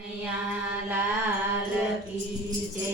કનૈયા લાલ કી જય,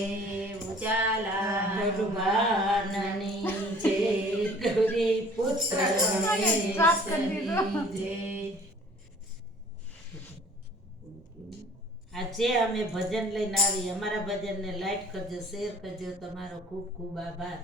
ઉજાલા હનુમાનની જય, ગૌરી પુત્ર ગણેશની જય. આજે અમે ભજન લઈને આવી. અમારા ભજનને લાઈક કરજો, શેર કરજો. તમારો ખૂબ ખૂબ આભાર.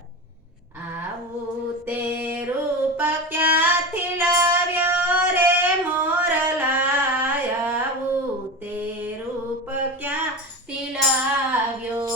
આવું તે રૂપ ક્યાંથી લાવ્યો રે મોરલા, આવું તે રૂપ ક્યાંથી લાવ્યો,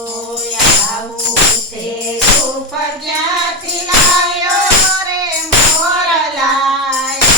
આવું તે રૂપ ક્યાંથી લાવ્યો રે મોરલા,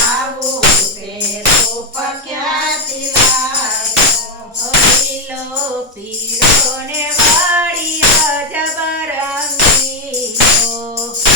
આવું તે રૂપ ક્યાંથી લાવ્યો. લીલો પીળો ને વાળી અજબરંગીનો,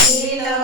લીલો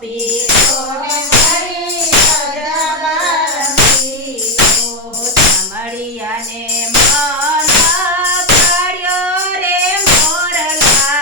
પીળો ને વાળી અજબરંગીનો, ચામડિયાને માલા પાડ્યો રે મોરલા,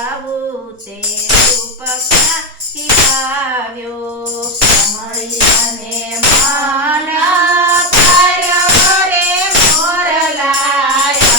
આવું તે રૂપ ક્યાંથી લાવ્યો, ચામડિયાને માલા પાડ્યો રે મોરલા,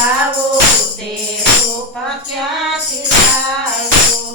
આવું તે રૂપ ક્યાંથી લાવ્યો,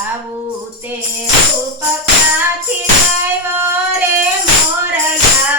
આવું તે રૂપ ક્યાંથી લાવ્યો રે મોરલા,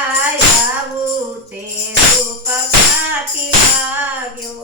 આવું તે રૂપ ક્યાંથી લાવ્યો,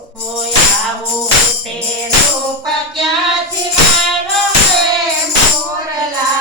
આવું તે રૂપ ક્યાંથી લાવ્યો રે મોરલા,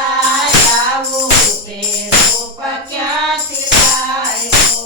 આવું તે રૂપ ક્યાંથી લાવ્યો.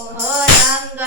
રંગ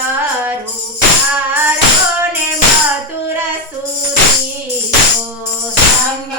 રૂપાળો ને મધુર સુરીલો, રંગ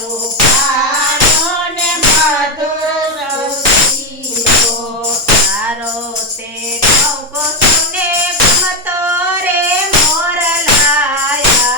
રૂપાળો ને મધુર સુરીલો, તારો તે ટંકો સૌને ગમતો રે મોરલા,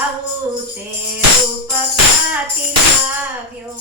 આવું તે રૂપ ક્યાંથી લાવ્યો,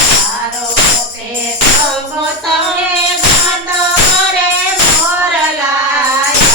તારો તે ટંકો સૌને ગમતો રે મોરલા,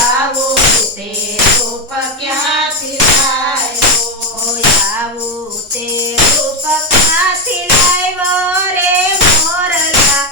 આવું તે રૂપ ક્યાંથી લાવ્યો, આવું તે રૂપ ક્યાંથી લાવ્યો રે મોરલા,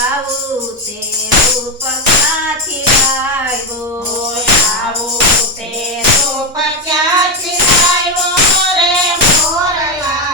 આવું તે રૂપ ક્યાંથી લાવ્યો, આવું તે રૂપ ક્યાંથી લાવ્યો રે મોરલા,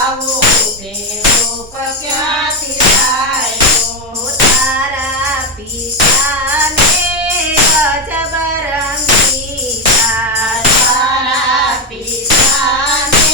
આવું તે રૂપ ક્યાંથી લાવ્યો. તારા પિતાને અજબરંગીના, તારા પિતાને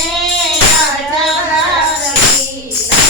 અજબરંગીના,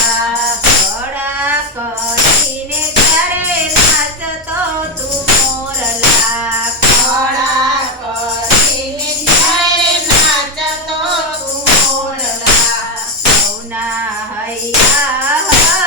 ઘોડા કરીને જ્યારે નાચતો તું મોરલા, ઘોડા કરીને જ્યારે નાચતો તું મોરલા, સૌના હૈયા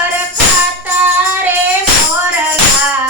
હરખાતા રે મોરલા,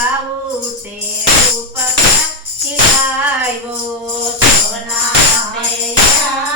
આવું તે રૂપ ક્યાંથી લાવ્યો, સૌના હૈયા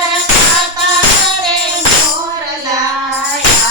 હરખાતા રે મોરલા,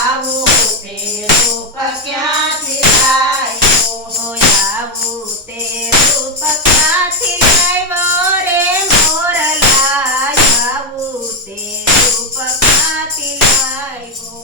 આવું તે રૂપ ક્યાંથી લાવ્યો, આવું તે રૂપ ક્યાંથી લાવ્યો રે મોરલા, આવું તે રૂપ ક્યાંથી લાવ્યો,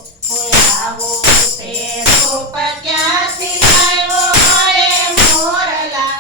આવું તે રૂપ ક્યાંથી લાવ્યો રે મોરલા,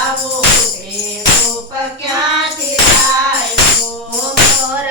આવું તે રૂપ ક્યાંથી લાવ્યો. મોર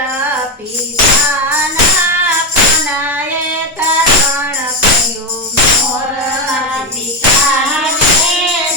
પિતાના કનાએ ધારણ કર્યું, મોર પિતાને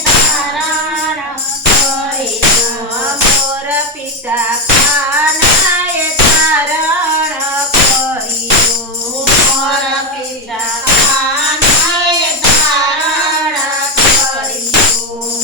ધારણ કર્યું, મોર પિતા કાનાએ ધારણ કર્યું, મોર પિતા કાનાએ ધારણ કર્યું,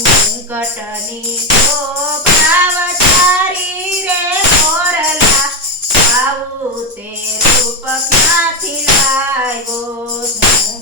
વેંકટની શોભા વધારી રે મોરલા, આવું તે રૂપ ક્યાંથી લાવ્યો,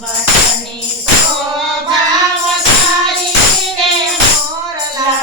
વેંકટની શોભા વધારી રે મોરલા,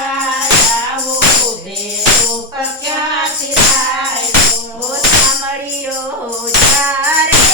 આવું તે રૂપ ક્યાંથી લાવ્યો. ચામડિયો જ્યારે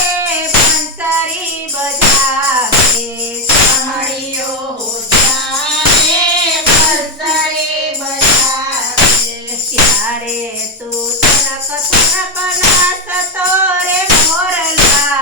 બંસરી બજાવે, ચામડિયો જ્યારે બંસરી બજાવે, ત્યારે તું તનક તનક નાચતો રે મોરલા,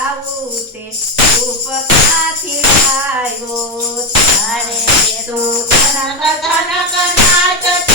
આવું તે રૂપ ક્યાંથી લાવ્યો, ત્યારે તું તનક તનક નાચતો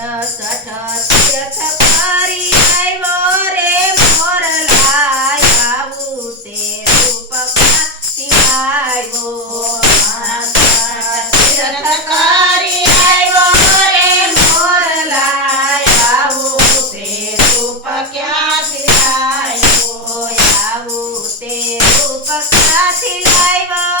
ક્યાંથી લાવ્યો